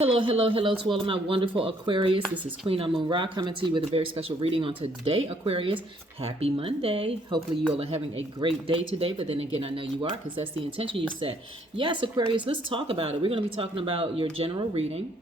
Hello, hello, hello to all of my wonderful Aquarius. This is Queen Amun Ra coming to you with a very special reading on today, Aquarius. Happy Monday. Hopefully you all are having a great day today, but then again, I know you are because that's the intention you set. Yes, Aquarius, let's talk about it. We're going to be talking about your general reading.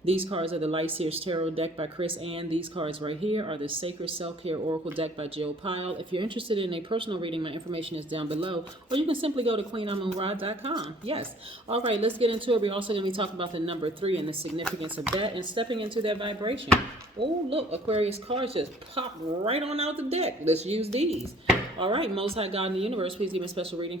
These cards are the Light Seers Tarot deck by Chris Ann. These cards right here are the Sacred Self-Care Oracle deck by Jill Pyle. If you're interested in a personal reading, my information is down below, or you can simply go to queenamunra.com. Yes. All right, let's get into it. We're also going to be talking about the number 3 and the significance of that and stepping into that vibration. Oh, look, Aquarius cards just popped right on out the deck. Let's use these. All right, Most High God in the universe, please give me a special reading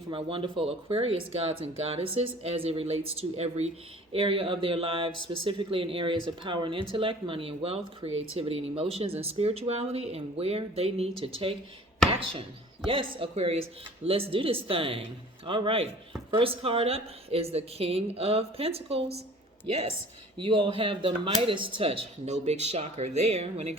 for my wonderful Aquarius gods and goddesses as it relates to every area of their lives, specifically in areas of power and intellect, money and wealth, creativity and emotions, and spirituality, and where they need to take action. Yes, Aquarius, let's do this thing. All right, first card up is the King of Pentacles. Yes, you all have the Midas touch. No big shocker there when it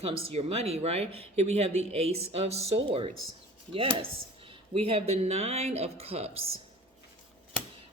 comes to your money, right? Here we have the Ace of Swords. Yes, we have the Nine of Cups.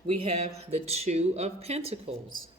We have the Two of Pentacles.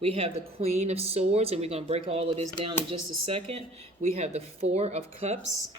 We have the Queen of Swords, and we're going to break all of this down in just a second. We have the Four of Cups.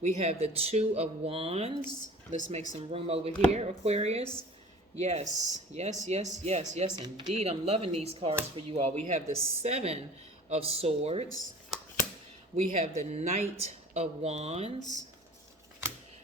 We have the Two of Wands. Let's make some room over here, Aquarius. Yes, yes, yes, yes, yes, indeed. I'm loving these cards for you all. We have the Seven of Swords. We have the Knight of Wands.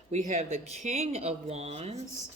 We have the King of Wands.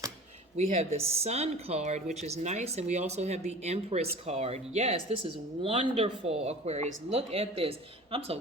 We have the Sun card, which is nice, and we also have the Empress card. Yes, this is wonderful, Aquarius. Look at this.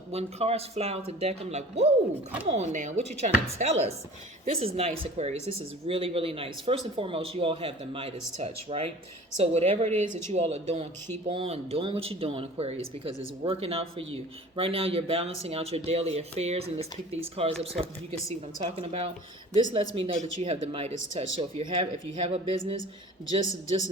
When cards fly out the deck, I'm like, whoa, come on now. What you trying to tell us? This is nice, Aquarius. This is really, really nice. First and foremost, you all have the Midas touch, right? So whatever it is that you all are doing, keep on doing what you're doing, Aquarius, because it's working out for you. Right now, you're balancing out your daily affairs, and let's pick these cards up so you can see what I'm talking about. This lets me know that you have the Midas touch. So if you have a business, just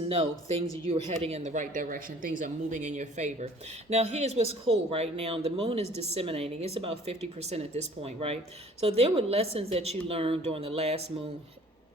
know things, you're heading in the right direction. Things are moving in your favor. Now, here's what's cool right now. The moon is disseminating. It's about 50% at this point, right? So there were lessons that you learned during the last moon,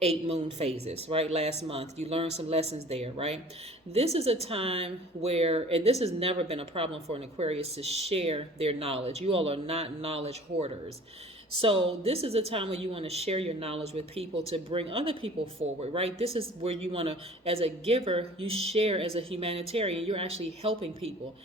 8 moon phases, right? Last month, you learned some lessons there, right? This is a time where, and this has never been a problem for an Aquarius to share their knowledge. You all are not knowledge hoarders. So this is a time where you want to share your knowledge with people to bring other people forward, right? This is where you want to, as a giver, you share as a humanitarian, you're actually helping people.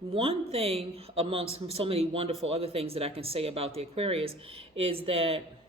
One thing amongst so many wonderful other things that I can say about the Aquarius is that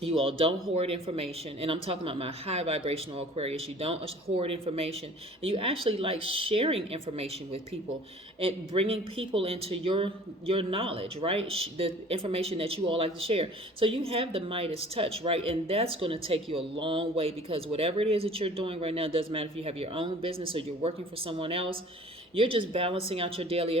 you all don't hoard information, and I'm talking about my high vibrational Aquarius. You don't hoard information, and you actually like sharing information with people and bringing people into your knowledge, right? The information that you all like to share. So you have the Midas touch, right? And that's going to take you a long way, because whatever it is that you're doing right now, it doesn't matter if you have your own business or you're working for someone else. You're just balancing out your daily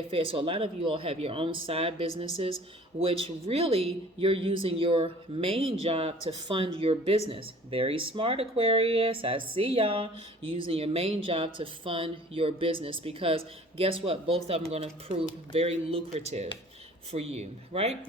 affairs. So a lot of you all have your own side businesses, which really you're using your main job to fund your business. Very smart, Aquarius. I see y'all using your main job to fund your business, because guess what? Both of them are going to prove very lucrative for you, right?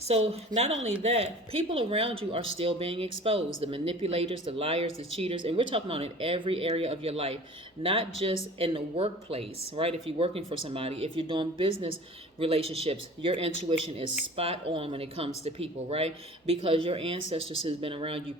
So not only that, people around you are still being exposed. The manipulators, the liars, the cheaters, and we're talking about in every area of your life, not just in the workplace, right? If you're working for somebody, if you're doing business relationships, your intuition is spot on when it comes to people, right? Because your ancestors has been around you,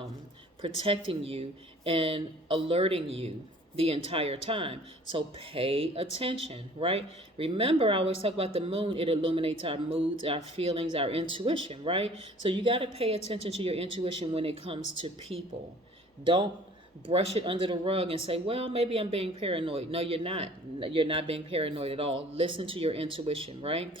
protecting you and alerting you the entire time. So pay attention, right? Remember, I always talk about the moon. It illuminates our moods, our feelings, our intuition, right? So you got to pay attention to your intuition when it comes to people. Don't brush it under the rug and say, well, maybe I'm being paranoid. No, you're not. You're not being paranoid at all. Listen to your intuition, right?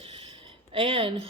And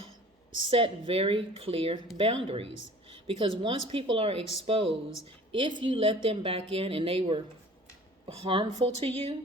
set very clear boundaries, because once people are exposed, if you let them back in and they were harmful to you,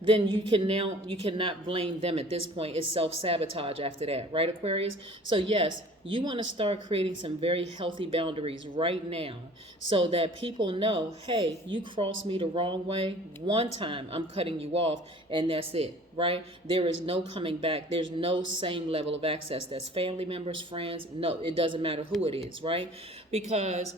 then you cannot blame them at this point. It's self-sabotage after that, right, Aquarius? So yes, you want to start creating some very healthy boundaries right now, so that people know, hey, you crossed me the wrong way one time, I'm cutting you off, and that's it, right? There is no coming back. There's no same level of access. That's family members, friends. No, it doesn't matter who it is, right? Because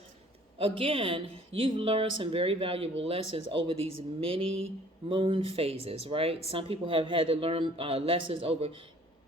again, you've learned some very valuable lessons over these many moon phases, right? Some people have had to learn lessons over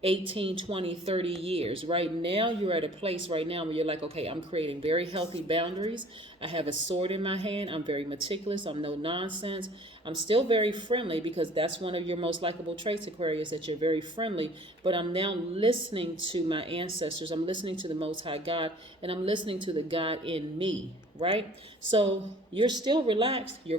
18, 20, 30 years. Right now, you're at a place right now where you're like, okay, I'm creating very healthy boundaries. I have a sword in my hand. I'm very meticulous. I'm no nonsense. I'm still very friendly because that's one of your most likable traits, Aquarius, that you're very friendly. But I'm now listening to my ancestors. I'm listening to the Most High God, and I'm listening to the God in me, right? So you're still relaxed. You're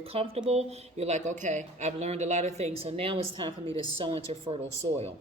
comfortable. You're like, okay, I've learned a lot of things. So now it's time for me to sow into fertile soil.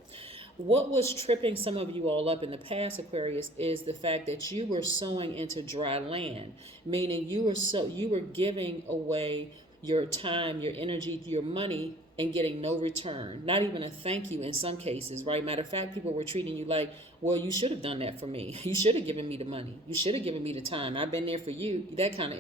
What was tripping some of you all up in the past, Aquarius, is the fact that you were sowing into dry land, meaning you were giving away your time, your energy, your money, and getting no return, not even a thank you in some cases, right? Matter of fact, people were treating you like, well, you should have done that for me. You should have given me the money. You should have given me the time. I've been there for you. That kind of,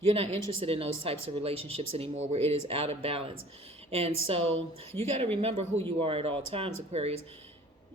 you're not interested in those types of relationships anymore where it is out of balance. And so you got to remember who you are at all times, Aquarius.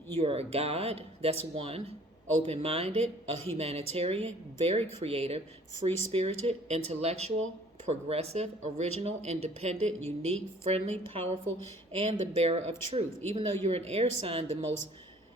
You're a God, that's one. Open-minded, a humanitarian, very creative, free-spirited, intellectual, progressive, original, independent, unique, friendly, powerful, and the bearer of truth. Even though you're an air sign, the most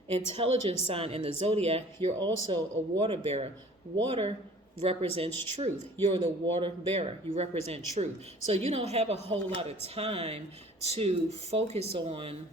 intelligent sign in the zodiac, you're also a water bearer. Water represents truth. You're the water bearer. You represent truth. So you don't have a whole lot of time to focus on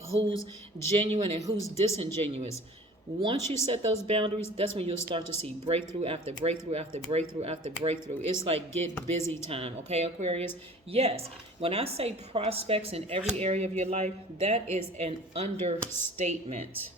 who's genuine and who's disingenuous. Once you set those boundaries, that's when you'll start to see breakthrough after breakthrough after breakthrough after breakthrough. It's like get busy time, okay, Aquarius? Yes, when I say prospects in every area of your life, that is an understatement.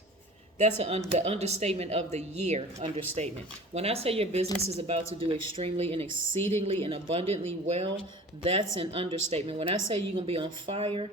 That's the understatement of the year, understatement. When I say your business is about to do extremely and exceedingly and abundantly well, that's an understatement. When I say you're going to be on fire,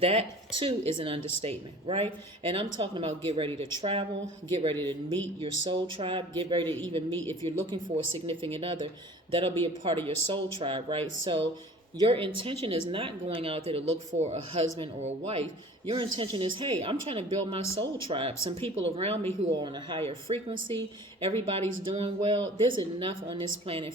that too is an understatement, right? And I'm talking about get ready to travel, get ready to meet your soul tribe, get ready to even meet, if you're looking for a significant other, that'll be a part of your soul tribe, right? So your intention is not going out there to look for a husband or a wife. Your intention is, hey, I'm trying to build my soul tribe. Some people around me who are on a higher frequency. Everybody's doing well. There's enough on this planet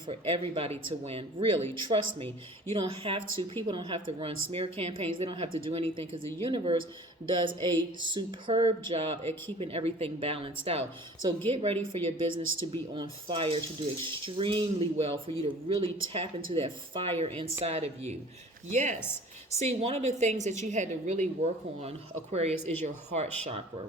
for everybody to win. Really, trust me. You don't have to, people don't have to run smear campaigns. They don't have to do anything because the universe does a superb job at keeping everything balanced out. So get ready for your business to be on fire, to do extremely well, for you to really tap into that fire inside of you. Yes. See, one of the things that you had to really work on, Aquarius, is your heart chakra,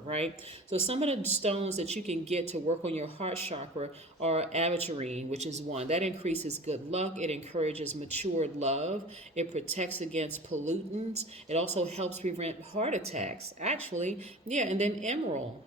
right? So some of the stones that you can get to work on your heart chakra are aventurine, which is one. That increases good luck. It encourages matured love. It protects against pollutants. It also helps prevent heart attacks, actually. Yeah, and then emerald,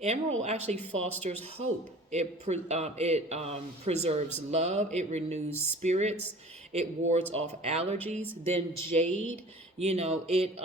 Emerald actually fosters hope. It preserves love. It renews spirits. It wards off allergies. Then jade, it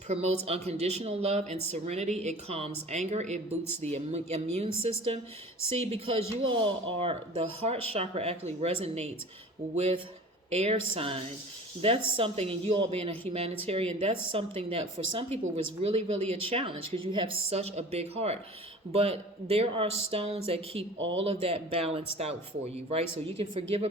promotes unconditional love and serenity. It calms anger. It boosts the immune system. See, because you all are, the heart chakra actually resonates with air signs. That's something, and you all being a humanitarian, that's something that for some people was really, really a challenge because you have such a big heart. But there are stones that keep all of that balanced out for you, right? So you can forgive a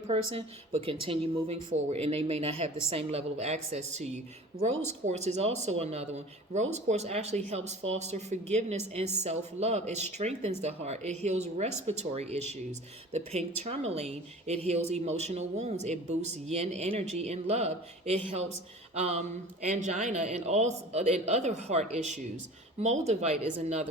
person, but continue moving forward, and they may not have the same level of access to you. Rose quartz is also another one. Rose quartz actually helps foster forgiveness and self-love. It strengthens the heart. It heals respiratory issues. The pink tourmaline, it heals emotional wounds. It boosts yin energy and love. It helps angina and other heart issues. Moldavite is another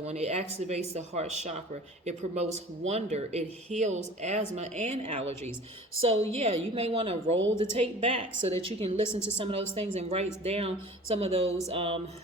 one. It activates the heart chakra. It promotes wonder. It heals asthma and allergies. So yeah, you may want to roll the tape back so that you can listen to some of those things and write down some of those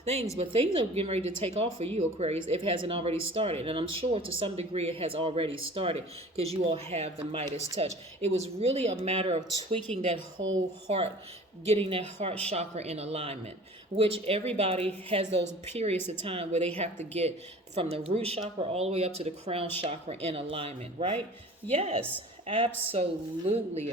things. But things are getting ready to take off for you, Aquarius, if it hasn't already started. And I'm sure to some degree it has already started because you all have the Midas touch. It was really a matter of tweaking that whole heart, getting that heart chakra in alignment, which everybody has those periods of time where they have to get from the root chakra all the way up to the crown chakra in alignment, right? Yes, Absolutely,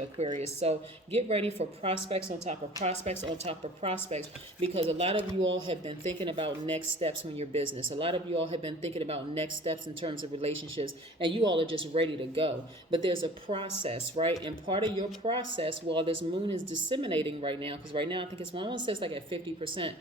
Aquarius. So get ready for prospects on top of prospects on top of prospects, because a lot of you all have been thinking about next steps in your business. A lot of you all have been thinking about next steps in terms of relationships, and you all are just ready to go. But there's a process, right? And part of your process, while this moon is disseminating right now, because right now I think it's one says like at 50%.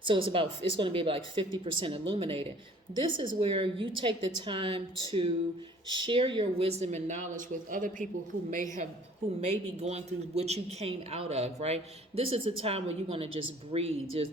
So it's going to be about like 50% illuminated. This is where you take the time to share your wisdom and knowledge with other people who may be going through what you came out of, right? This is a time where you want to just breathe, just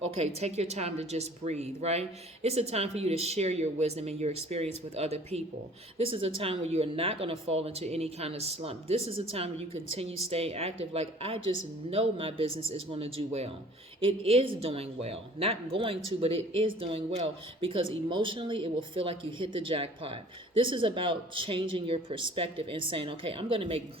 okay, take your time to just breathe, right? It's a time for you to share your wisdom and your experience with other people. This is a time where you are not going to fall into any kind of slump. This is a time where you continue staying active. Like, I just know my business is going to do well. It is doing well. Not going to, but it is doing well, because emotionally it will feel like you hit the jackpot. This is about changing your perspective and saying, okay, I'm going to make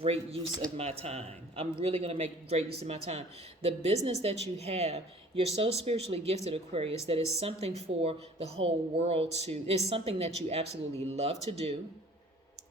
great use of my time. I'm really going to make great use of my time. The business that you have, you're so spiritually gifted, Aquarius, that it's something for the whole world to, it's something that you absolutely love to do,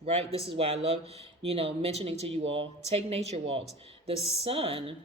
right? This is why I love, mentioning to you all, take nature walks. The sun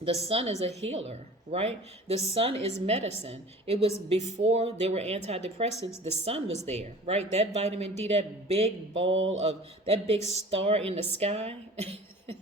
is a healer, right? The sun is medicine. It was before there were antidepressants. The sun was there, right? That vitamin D, that big star in the sky,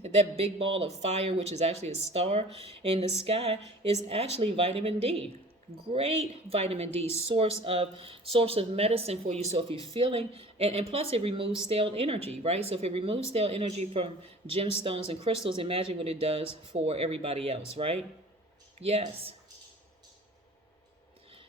that big ball of fire, which is actually a star in the sky, is actually vitamin D. Great vitamin D source of medicine for you. So if you're feeling, and plus it removes stale energy, right? So if it removes stale energy from gemstones and crystals, imagine what it does for everybody else, right? Yes.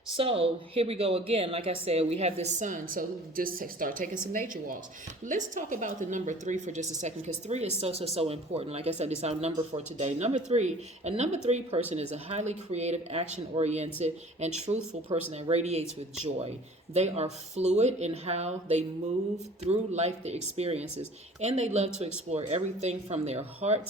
So here we go again. Like I said, we have this sun. So just start taking some nature walks. Let's talk about the number 3 for just a second, because 3 is so important. Like I said, it's our number for today. Number 3, a number 3 person is a highly creative, action-oriented, and truthful person that radiates with joy. They are fluid in how they move through life, their experiences, and they love to explore everything from their heart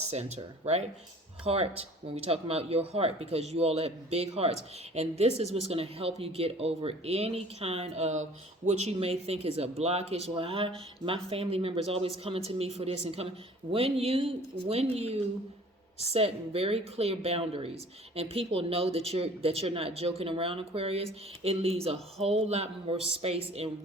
center, right? Heart, when we talk about your heart, because you all have big hearts, and this is what's going to help you get over any kind of what you may think is a blockage. Well, my family members always coming to me for this and coming. When you set very clear boundaries and people know that you're not joking around, Aquarius, it leaves a whole lot more space and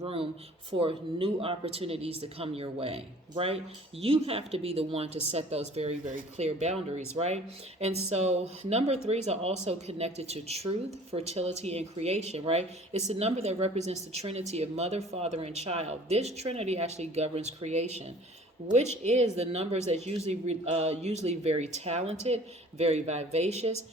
room for new opportunities to come your way, right? You have to be the one to set those very, very clear boundaries, right? And so number 3s are also connected to truth, fertility, and creation, right? It's the number that represents the Trinity of mother, father, and child. This Trinity actually governs creation, which is the numbers that's usually very talented, very vivacious,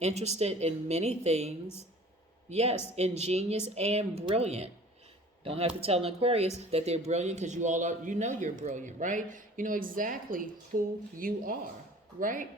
interested in many things, yes, ingenious and brilliant. Don't have to tell an Aquarius that they're brilliant, because you all are, you're brilliant, right? You know exactly who you are, right?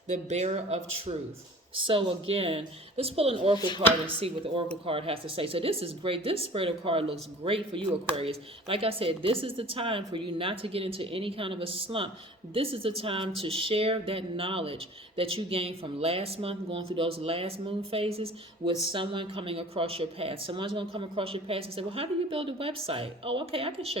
The bearer of truth. So again, let's pull an oracle card and see what the oracle card has to say. So this is great. This spread of card looks great for you, Aquarius. Like I said, this is the time for you not to get into any kind of a slump. This is the time to share that knowledge that you gained from last month, going through those last moon phases, with someone coming across your path. Someone's going to come across your path and say, well, how do you build a website? Oh, okay, I can show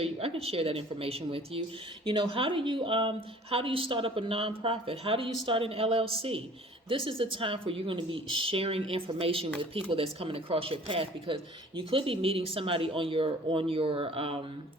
you. I can share that information with you. How do you start up a nonprofit? How do you start an LLC? This is the time for you're going to be sharing information with people that's coming across your path, because you could be meeting somebody on your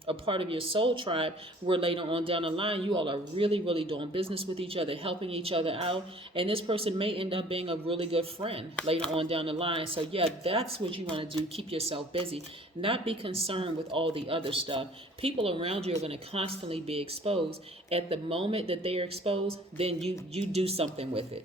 a part of your soul tribe, where later on down the line you all are really, really doing business with each other, helping each other out, and this person may end up being a really good friend later on down the line. So yeah, that's what you want to do. Keep yourself busy, not be concerned with all the other stuff. People around you are going to constantly be exposed. At the moment that they are exposed, then you do something with it.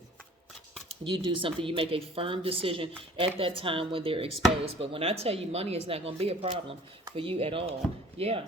You do something, you make a firm decision at that time when they're exposed. But when I tell you, money is not going to be a problem for you at all. Yeah.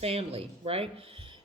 Family, right?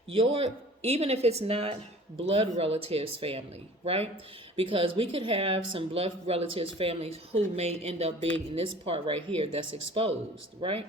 Even if it's not blood relatives family, right? Because we could have some blood relatives families who may end up being in this part right here that's exposed, right?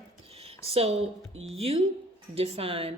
So you define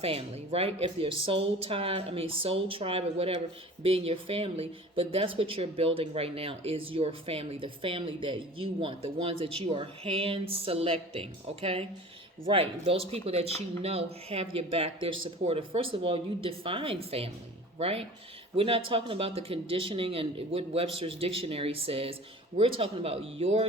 family, right? If you're soul tribe or whatever, being your family, but that's what you're building right now, is your family, the family that you want, the ones that you are hand selecting, okay? Right. Those people that you know have your back, they're supportive. First of all, you define family, right? We're not talking about the conditioning and what Webster's dictionary says. We're talking about your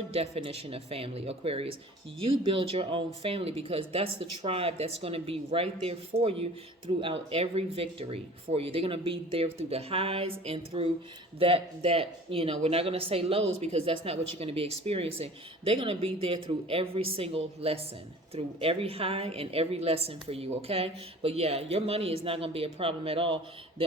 definition of family, Aquarius. You build your own family because that's the tribe that's going to be right there for you throughout every victory for you. They're going to be there through the highs and through we're not going to say lows because that's not what you're going to be experiencing. They're going to be there through every single lesson, through every high and every lesson for you, okay? But yeah, your money is not going to be a problem at all. The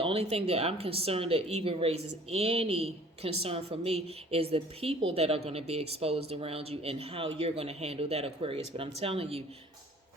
only thing that I'm concerned that even raises any concern for me is the people that are going to be exposed around you and how you're going to handle that, Aquarius. But I'm telling you,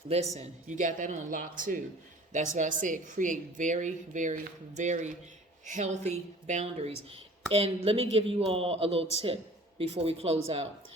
listen, you got that on lock too. That's why I said create very, very, very healthy boundaries. And let me give you all a little tip before we close out.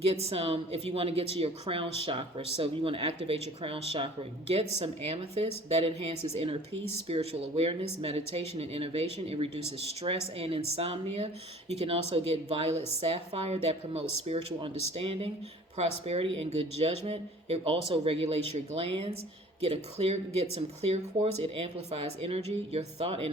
Get some, if you want to get to your crown chakra, so if you want to activate your crown chakra, get some amethyst. That enhances inner peace, spiritual awareness, meditation, and innovation. It reduces stress and insomnia. You can also get violet sapphire. That promotes spiritual understanding, prosperity, and good judgment. It also regulates your glands. Get some clear quartz. It amplifies energy, your thought and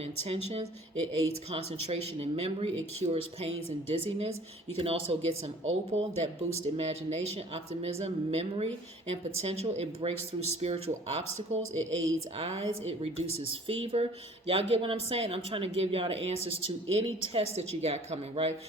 intentions. It aids concentration and memory. It cures pains and dizziness. You can also get some opal that boosts imagination, optimism, memory, and potential. It breaks through spiritual obstacles. It aids eyes. It reduces fever. Y'all get what I'm saying? I'm trying to give y'all the answers to any test that you got coming, right?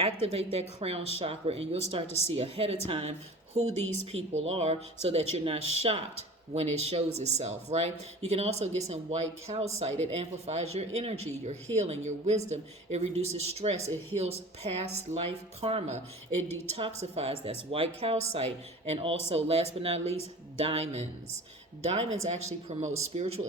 Activate that crown chakra and you'll start to see ahead of time who these people are so that you're not shocked when it shows itself, right? You can also get some white calcite. It amplifies your energy, your healing, your wisdom. It reduces stress. It heals past life karma. It detoxifies. That's white calcite. And also, last but not least, diamonds. Diamonds actually promote spiritual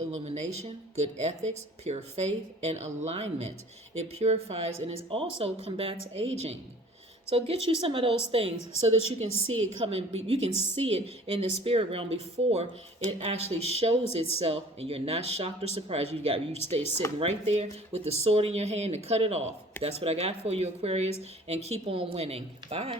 illumination, good ethics, pure faith, and alignment. It purifies and it also combats aging. So get you some of those things so that you can see it coming. You can see it in the spirit realm before it actually shows itself, and you're not shocked or surprised. You stay sitting right there with the sword in your hand to cut it off. That's what I got for you, Aquarius, and keep on winning. Bye.